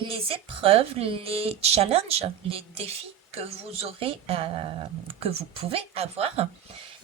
les épreuves, les challenges, les défis que vous aurez, que vous pouvez avoir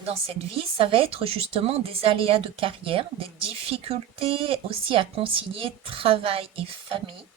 dans cette vie, ça va être justement des aléas de carrière, des difficultés aussi à concilier travail et famille,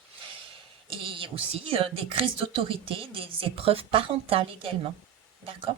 et aussi des crises d'autorité, des épreuves parentales également. D'accord?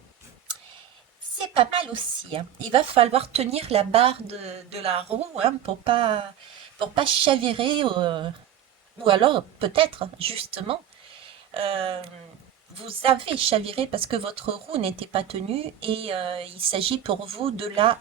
C'est pas mal aussi, hein. Il va falloir tenir la barre de la roue hein, pour pas chavirer, ou alors peut-être justement euh, vous avez chaviré parce que votre roue n'était pas tenue et il s'agit pour vous de la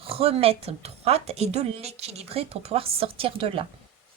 remettre droite et de l'équilibrer pour pouvoir sortir de là.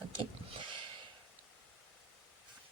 Ok.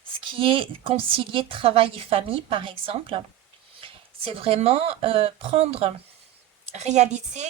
Ce qui est concilier travail et famille, par exemple, c'est vraiment réaliser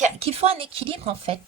qu'il faut un équilibre en fait.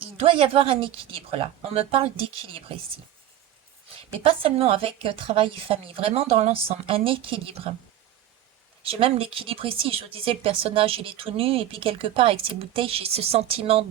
Il doit y avoir un équilibre là. On me parle d'équilibre ici. Mais pas seulement avec travail et famille, vraiment dans l'ensemble, un équilibre. J'ai même l'équilibre ici, je vous disais, le personnage il est tout nu et puis quelque part avec ses bouteilles, j'ai ce sentiment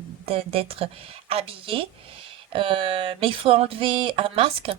d'être habillé. Mais il faut enlever un masque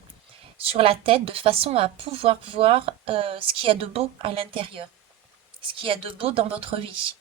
sur la tête de façon à pouvoir voir ce qu'il y a de beau à l'intérieur, ce qu'il y a de beau dans votre vie.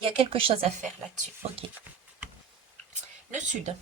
Il y a quelque chose à faire là-dessus. Ok. Le sud.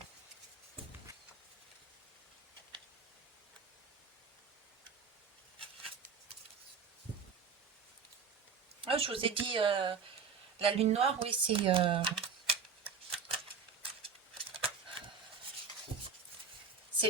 Ah, je vous ai dit la lune noire, oui, c'est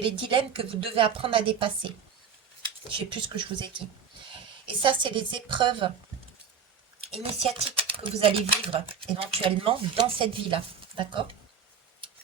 les dilemmes que vous devez apprendre à dépasser. Je sais plus ce que je vous ai dit. Et ça, c'est les épreuves initiatiques que vous allez vivre éventuellement dans cette vie-là. D'accord?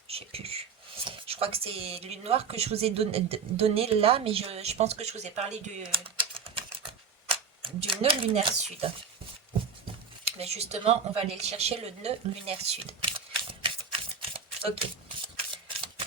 Je sais plus. Je crois que c'est lune noire que je vous ai donné là, mais je pense que je vous ai parlé du nœud lunaire sud. Mais justement, on va aller chercher le nœud lunaire sud. Ok.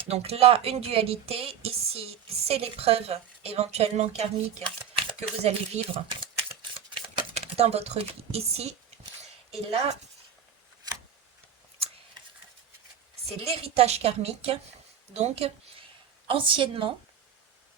Donc là, une dualité. Ici, c'est l'épreuve éventuellement karmique que vous allez vivre dans votre vie. Ici, et là, c'est l'héritage karmique. Donc, anciennement,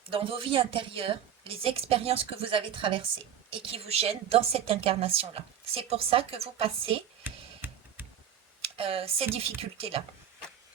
dans vos vies intérieures, les expériences que vous avez traversées et qui vous gênent dans cette incarnation-là. C'est pour ça que vous passez ces difficultés-là.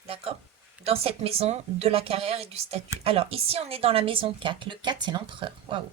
D'accord? Dans cette maison de la carrière et du statut. Alors, ici, on est dans la maison 4. Le 4, c'est l'empereur. Waouh!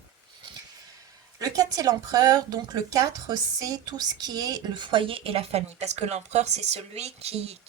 Le 4, c'est l'empereur. Donc, le 4, c'est tout ce qui est le foyer et la famille. Parce que l'empereur, c'est celui qui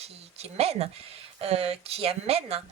mène, qui amène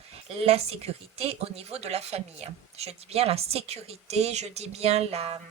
la sécurité au niveau de la famille. Je dis bien la sécurité, je dis bien la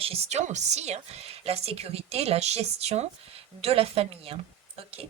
gestion aussi. Hein. La sécurité, la gestion de la famille. Hein. Ok?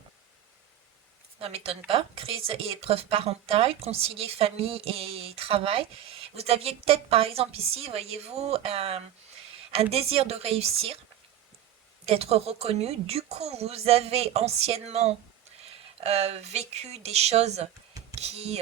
Ça m'étonne pas. Crise et épreuve parentale, concilier famille et travail. Vous aviez peut-être, par exemple, ici, voyez-vous, un désir de réussir, d'être reconnu. Du coup, vous avez anciennement vécu des choses qui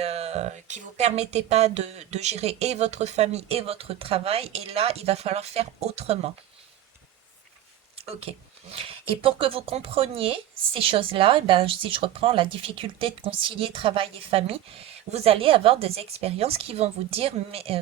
vous permettaient pas de gérer et votre famille et votre travail. Et là, il va falloir faire autrement. Ok. Et pour que vous compreniez ces choses-là, ben, si je reprends la difficulté de concilier travail et famille, vous allez avoir des expériences qui vont vous dire,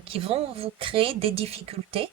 qui vont vous créer des difficultés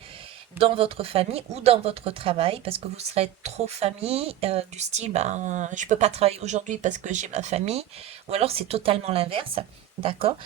dans votre famille ou dans votre travail, parce que vous serez trop famille, du style, ben, je ne peux pas travailler aujourd'hui parce que j'ai ma famille, ou alors c'est totalement l'inverse, d'accord?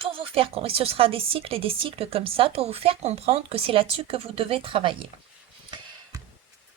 Pour vous faire, et ce sera des cycles et des cycles comme ça, pour vous faire comprendre que c'est là-dessus que vous devez travailler.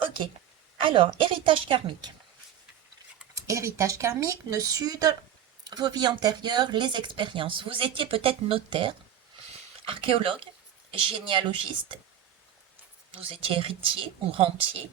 Ok. Alors, héritage karmique. Héritage karmique, le sud, vos vies antérieures, les expériences. Vous étiez peut-être notaire, archéologue, généalogiste, vous étiez héritier ou rentier,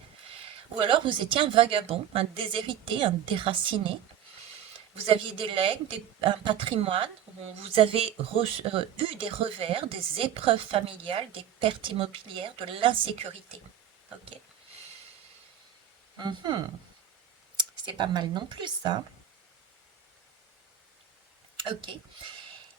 ou alors vous étiez un vagabond, un déshérité, un déraciné. Vous aviez des legs, un patrimoine, vous avez eu des revers, des épreuves familiales, des pertes immobilières, de l'insécurité. Ok. C'est pas mal non plus, ça. Ok.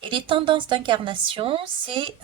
Et les tendances d'incarnation, c'est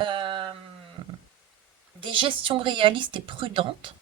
des gestions réalistes et prudentes,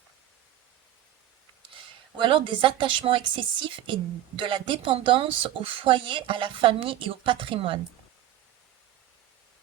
ou alors des attachements excessifs et de la dépendance au foyer, à la famille et au patrimoine.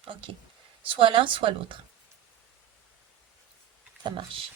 Ok. Soit l'un, soit l'autre. Ça marche.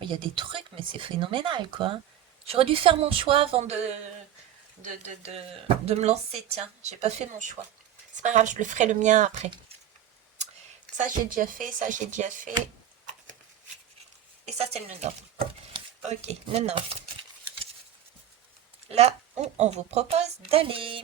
Il y a des trucs, mais c'est phénoménal, quoi. J'aurais dû faire mon choix avant de me lancer. Tiens, j'ai pas fait mon choix. C'est pas grave, je le ferai le mien après. Ça, j'ai déjà fait, ça, j'ai déjà fait. Et ça, c'est le nord. Ok, le nord. Là où on vous propose d'aller.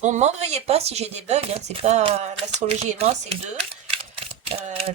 Bon, m'en veuillez pas si j'ai des bugs. Hein. C'est pas l'astrologie et moi, c'est deux.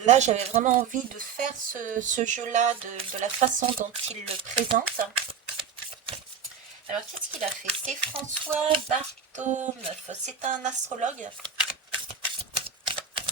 Là, j'avais vraiment envie de faire ce jeu-là de la façon dont il le présente. Alors, qu'est-ce qu'il a fait? C'est François Bartomeuf. C'est un astrologue.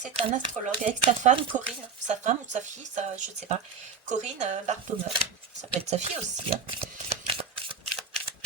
C'est un astrologue avec sa femme, Corinne. Sa femme ou sa fille, ça, je ne sais pas. Corinne Bartomeuf. Ça peut être sa fille aussi. Hein.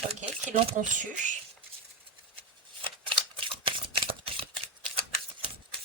Ok, qui l'ont conçu.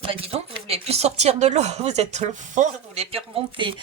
Bah dis donc, vous voulez plus sortir de l'eau. Vous êtes au fond, vous voulez plus remonter.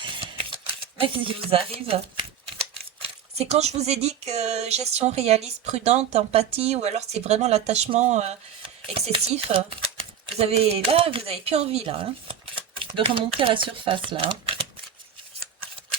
Mais qu'est-ce qui vous arrive? C'est quand je vous ai dit que gestion réaliste, prudente, empathie, ou alors c'est vraiment l'attachement excessif. Vous avez plus envie là, hein, de remonter à la surface là. Hein.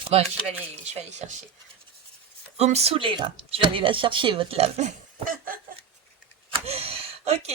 Bon, je vais aller chercher. Vous me saoulez là. Je vais aller la chercher votre lave. Ok.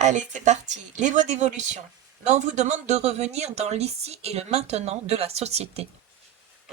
Allez, c'est parti. Les voies d'évolution. Ben, on vous demande de revenir dans l'ici et le maintenant de la société.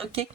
Ok.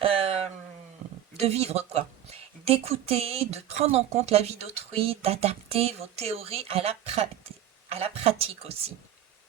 De vivre quoi, d'écouter, de prendre en compte la vie d'autrui, d'adapter vos théories à la pratique aussi.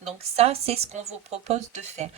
Donc ça, c'est ce qu'on vous propose de faire.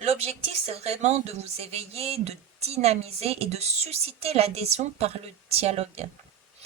L'objectif, c'est vraiment de vous éveiller, de dynamiser et de susciter l'adhésion par le dialogue.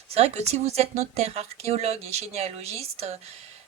C'est vrai que si vous êtes notaire, archéologue et généalogiste,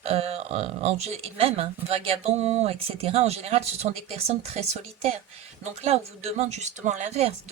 et même hein, vagabond, etc., en général, ce sont des personnes très solitaires. Donc là, on vous demande justement l'inverse,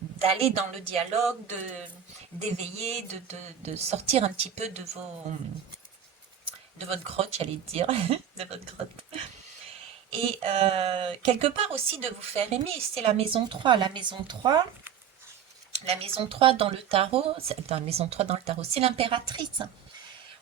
d'aller dans le dialogue, de d'éveiller, de sortir un petit peu de de votre grotte, j'allais dire, de votre grotte. Et quelque part aussi de vous faire aimer, c'est la maison 3. La maison 3 dans le tarot, dans la maison 3 dans le tarot, c'est l'impératrice.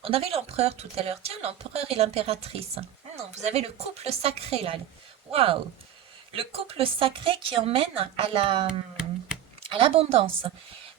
On avait l'empereur tout à l'heure. Tiens, l'empereur et l'impératrice. Non, vous avez le couple sacré là. Waouh! Le couple sacré qui emmène à l'abondance.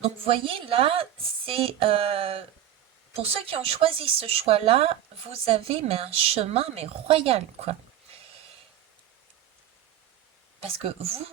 Donc, vous voyez là, c'est pour ceux qui ont choisi ce choix-là, vous avez mais un chemin mais royal quoi. Parce que vous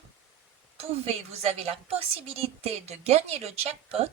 avez la possibilité de gagner le jackpot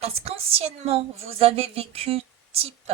parce qu'anciennement, vous avez vécu type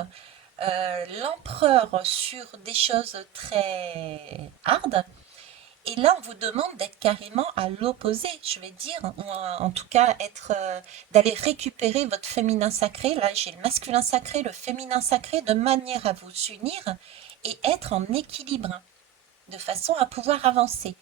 l'empereur sur des choses très hard. Et là, on vous demande d'être carrément à l'opposé, je vais dire, ou en tout cas d'aller récupérer votre féminin sacré. Là, j'ai le masculin sacré, le féminin sacré, de manière à vous unir et être en équilibre, de façon à pouvoir avancer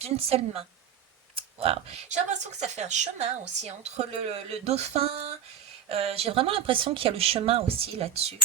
d'une seule main. Waouh. J'ai l'impression que ça fait un chemin aussi entre le dauphin. J'ai vraiment l'impression qu'il y a le chemin aussi là-dessus.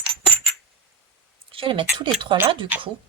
Je vais les mettre tous les trois là, du coup.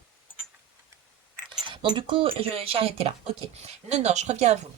Bon, du coup, j'ai arrêté là. Ok. Non, je reviens à vous.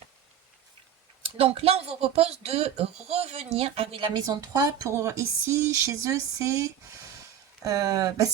Donc là, on vous propose de revenir. Ah oui, la maison 3, pour ici, chez eux, c'est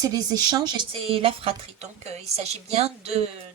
les échanges et c'est la fratrie. Donc, il s'agit bien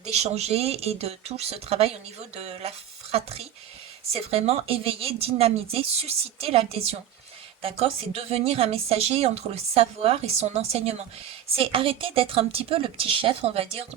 d'échanger et de tout ce travail au niveau de la fratrie. C'est vraiment éveiller, dynamiser, susciter l'adhésion. D'accord? C'est devenir un messager entre le savoir et son enseignement. C'est arrêter d'être un petit peu le petit chef, on va dire,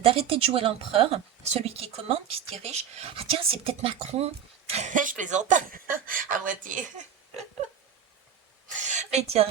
d'arrêter de jouer l'empereur, celui qui commande, qui dirige. Ah tiens, c'est peut-être Macron. Je plaisante à moitié. Mais tiens,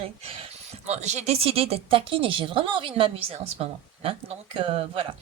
bon, j'ai décidé d'être taquine et j'ai vraiment envie de m'amuser en ce moment. Hein, donc voilà.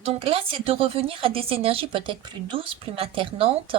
Donc là, c'est de revenir à des énergies peut-être plus douces, plus maternantes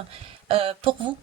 pour vous.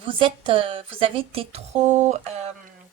Vous avez été trop,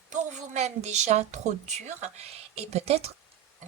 pour vous-même déjà, trop dur et peut-être,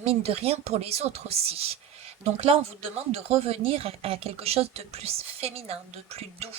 mine de rien, pour les autres aussi. Donc là, on vous demande de revenir à quelque chose de plus féminin, de plus doux.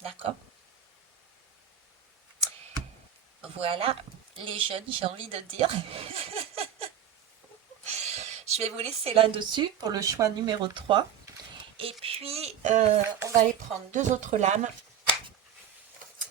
D'accord? Voilà, les jeunes, j'ai envie de dire. Je vais vous laisser là-dessus pour le choix numéro 3. Et puis, on va aller prendre deux autres lames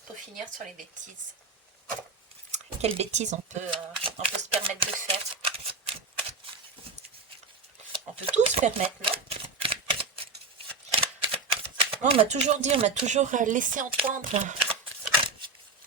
pour finir sur les bêtises. Quelles bêtises on peut se permettre de faire? On peut tout se permettre, non? Moi, on m'a toujours dit, on m'a toujours laissé entendre,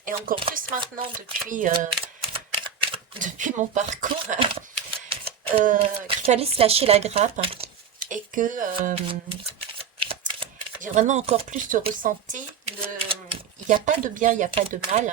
et encore plus maintenant depuis mon parcours, qu'il fallait se lâcher la grappe et que j'ai vraiment encore plus ressenti il n'y a pas de bien, il n'y a pas de mal.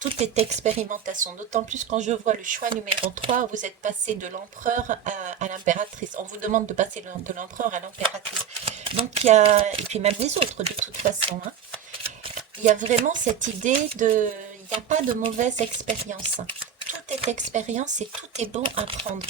Tout est expérimentation. D'autant plus quand je vois le choix numéro 3, vous êtes passé de l'empereur à l'impératrice. On vous demande de passer de l'empereur à l'impératrice. Donc il y a, et puis même les autres de toute façon, hein, il y a vraiment cette idée de, il n'y a pas de mauvaise expérience. Tout est expérience et tout est bon à prendre.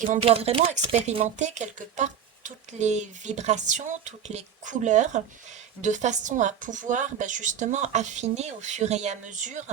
Et on doit vraiment expérimenter quelque part toutes les vibrations, toutes les couleurs, de façon à pouvoir justement affiner au fur et à mesure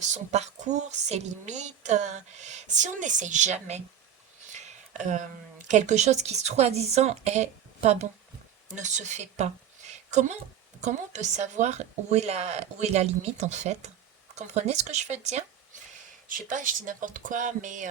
son parcours, ses limites. Si on n'essaie jamais quelque chose qui soi-disant est pas bon, ne se fait pas, comment on peut savoir où est la limite en fait? Comprenez ce que je veux dire? Je sais pas, je dis n'importe quoi, mais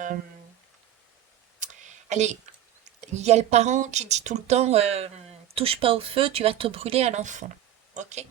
allez, il y a le parent qui dit tout le temps touche pas au feu, tu vas te brûler à l'enfant. Ok?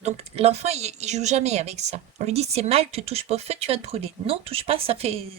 Donc l'enfant, il joue jamais avec ça. On lui dit c'est mal, tu touches pas au feu, tu vas te brûler. Non, touche pas, ça fait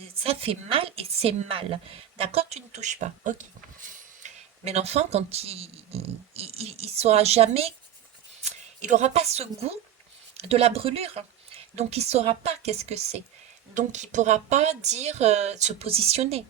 mal et c'est mal. D'accord, tu ne touches pas. Ok. Mais l'enfant, quand il saura jamais, il n'aura pas ce goût de la brûlure. Donc il saura pas qu'est-ce que c'est. Donc il pourra pas dire se positionner.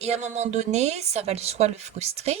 Et à un moment donné, ça va soit le frustrer,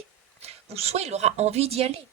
ou soit il aura envie d'y aller.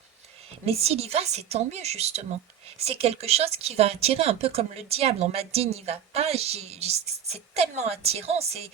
Mais s'il y va, c'est tant mieux, justement. C'est quelque chose qui va attirer un peu comme le diable. On m'a dit, n'y va pas. C'est tellement attirant. C'est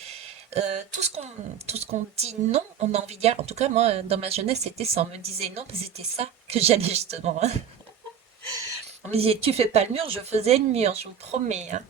tout ce qu'on dit non, on a envie d'y aller. En tout cas, moi, dans ma jeunesse, c'était ça. On me disait non, c'était ça que j'allais justement. Hein. On me disait, tu fais pas le mur, je faisais le mur, je vous promets. Hein.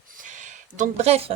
Donc, bref.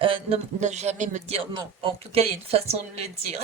Ne jamais me dire non. En tout cas, il y a une façon de le dire.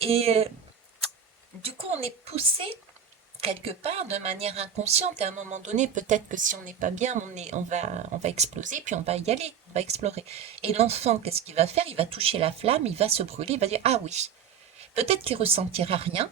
Et du coup, on est poussé quelque part de manière inconsciente. Et à un moment donné, peut-être que si on n'est pas bien, on va exploser, puis on va y aller, on va explorer. Et l'enfant, qu'est-ce qu'il va faire? Il va toucher la flamme, il va se brûler, il va dire, ah oui. Peut-être qu'il ressentira rien.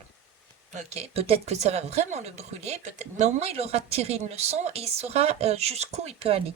Ok, peut-être que ça va vraiment le brûler, peut-être, mais au moins il aura tiré une leçon et il saura jusqu'où il peut aller.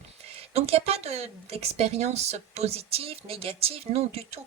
Donc il n'y a pas d'expérience positive, négative, non du tout.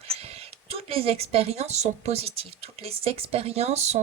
Toutes les expériences sont positives, toutes les expériences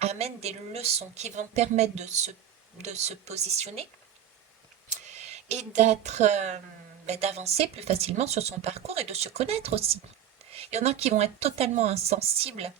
amènent des leçons qui vont permettre de se positionner et d'avancer plus facilement sur son parcours et de se connaître aussi. Il y en a qui vont être totalement insensibles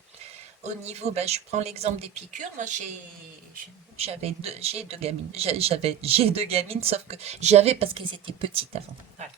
au niveau, je prends l'exemple des piqûres. Moi, j'ai deux gamines. J'ai deux gamines, sauf que j'avais parce qu'elles étaient petites avant. Voilà.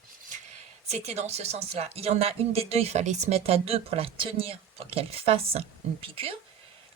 C'était dans ce sens-là. Il y en a une des deux, il fallait se mettre à deux pour la tenir, pour qu'elle fasse une piqûre.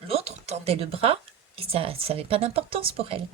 L'autre tendait le bras et ça n'avait pas d'importance pour elle.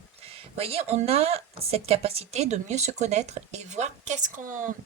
Vous voyez, on a cette capacité de mieux se connaître et voir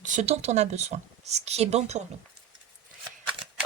ce dont on a besoin, ce qui est bon pour nous.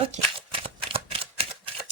Ok.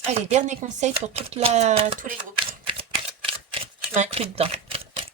Allez, dernier conseil pour tous les groupes. Je m'inclus dedans.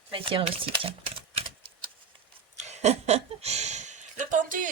Je vais dire aussi, tiens. Le pendu.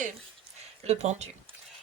Le pendu.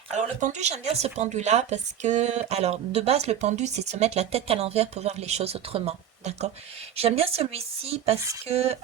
Alors le pendu, j'aime bien ce pendu-là parce que, alors de base, le pendu, c'est se mettre la tête à l'envers pour voir les choses autrement. D'accord? J'aime bien celui-ci parce que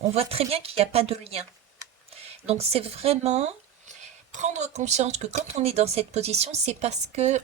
on voit très bien qu'il n'y a pas de lien. Donc c'est vraiment prendre conscience que quand on est dans cette position, c'est parce que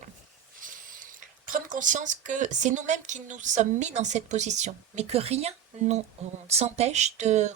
prendre conscience que c'est nous-mêmes qui nous sommes mis dans cette position, mais que rien nous s'empêche de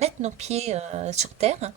mettre nos pieds sur terre,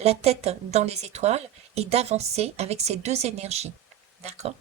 la tête dans les étoiles et d'avancer avec ces deux énergies. D'accord?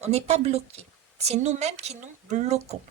On n'est pas bloqué. C'est nous-mêmes qui nous bloquons.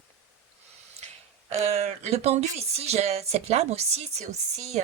Le pendu ici, cette lame aussi, c'est aussi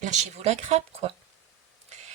lâchez-vous la grappe, quoi.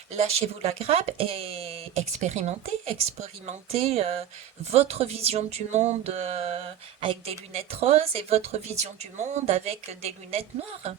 Lâchez-vous la grappe et expérimentez votre vision du monde avec des lunettes roses et votre vision du monde avec des lunettes noires.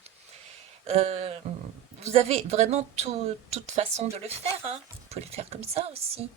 Euh, Vous avez vraiment toute façon de le faire, hein. Vous pouvez le faire comme ça aussi.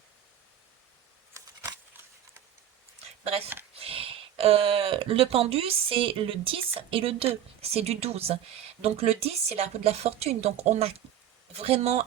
Bref. Le pendu, c'est le 10 et le 2. C'est du 12. Donc le 10, c'est la roue de la fortune. Donc on a vraiment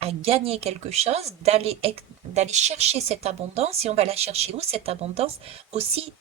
à gagner quelque chose, d'aller chercher cette abondance. Et on va la chercher où, cette abondance? Aussi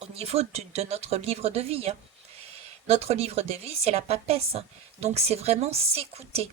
au niveau de notre livre de vie, hein. Notre livre de vie, c'est la papesse. Donc c'est vraiment s'écouter.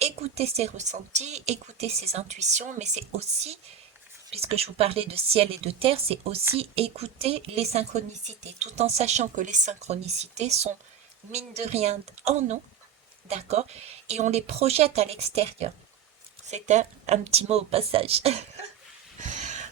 Écouter ses ressentis, écouter ses intuitions, mais c'est aussi, puisque je vous parlais de ciel et de terre, c'est aussi écouter les synchronicités, tout en sachant que les synchronicités sont, mine de rien, en nous, d'accord? Et on les projette à l'extérieur. C'est un petit mot au passage.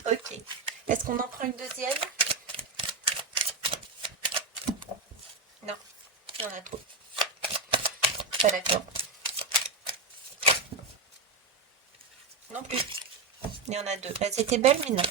Ok. Est-ce qu'on en prend une deuxième? Non, il y en a trop. Pas d'accord. Non plus. Il y en a deux. Elles étaient belles, mais non.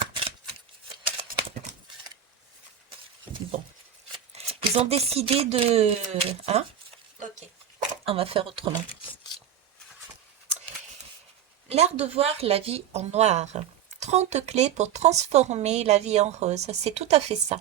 Bon. Ils ont décidé de... Hein? Ok. On va faire autrement. L'art de voir la vie en noir. 30 clés pour transformer la vie en rose. C'est tout à fait ça.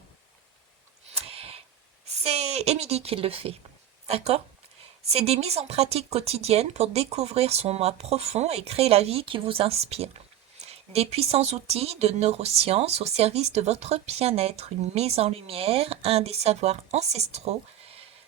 C'est Émilie qui le fait. D'accord? C'est des mises en pratique quotidiennes pour découvrir son moi profond et créer la vie qui vous inspire. Des puissants outils de neurosciences au service de votre bien-être, une mise en lumière, des savoirs ancestraux,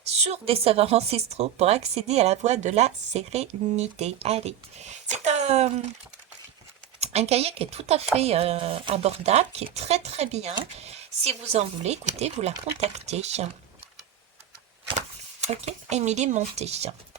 sur des savoirs ancestraux pour accéder à la voie de la sérénité. Allez, c'est un cahier qui est tout à fait abordable, qui est très très bien. Si vous en voulez, écoutez, vous la contactez. Ok, Émilie Monté.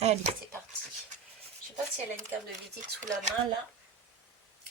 Allez, c'est parti. Je ne sais pas si elle a une carte de visite sous la main là.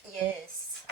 Yes.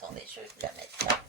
Attendez, je vais vous la mettre là.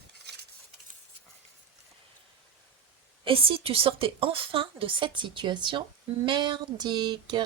Et si tu sortais enfin de cette situation merdique?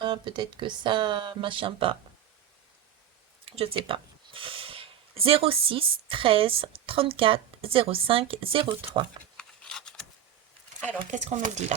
Ah, peut-être que ça machin pas. Je sais pas. 06 13 34 05 03. Alors, qu'est-ce qu'on nous dit là?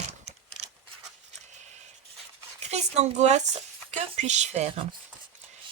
Crise d'angoisse, que puis-je faire?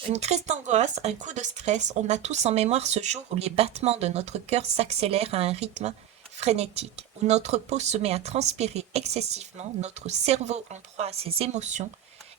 Une crise d'angoisse, un coup de stress, on a tous en mémoire ce jour où les battements de notre cœur s'accélèrent à un rythme frénétique, où notre peau se met à transpirer excessivement, notre cerveau en proie à ses émotions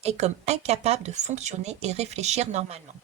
est comme incapable de fonctionner et réfléchir normalement.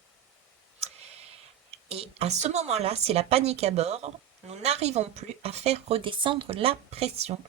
Et à ce moment-là, c'est la panique à bord, nous n'arrivons plus à faire redescendre la pression.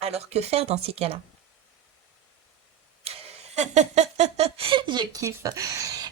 Alors que faire dans ces cas-là? Je kiffe.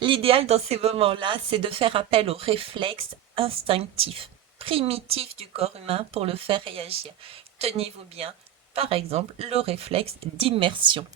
L'idéal dans ces moments-là, c'est de faire appel au réflexe instinctif, primitif du corps humain pour le faire réagir. Tenez-vous bien, par exemple, le réflexe d'immersion.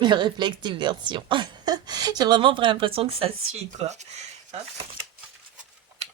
Le réflexe d'immersion. J'ai vraiment l'impression que ça suit, quoi. Hein.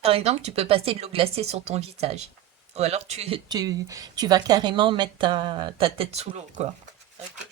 Par exemple, tu peux passer de l'eau glacée sur ton visage. Ou alors tu vas carrément mettre ta tête sous l'eau, quoi. Ok.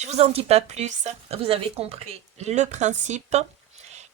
Je vous en dis pas plus. Vous avez compris le principe.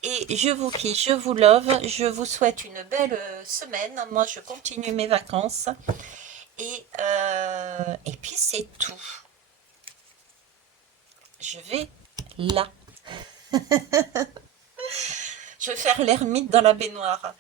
Et je vous quitte, je vous love. Je vous souhaite une belle semaine. Moi, je continue mes vacances. Et puis, c'est tout. Je vais là. Je vais faire l'ermite dans la baignoire.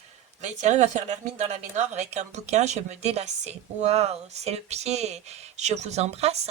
Thierry va faire l'ermite dans la baignoire avec un bouquin. Je vais me délasser. Waouh, c'est le pied. Je vous embrasse.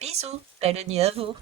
Bisous. Belle nuit à vous.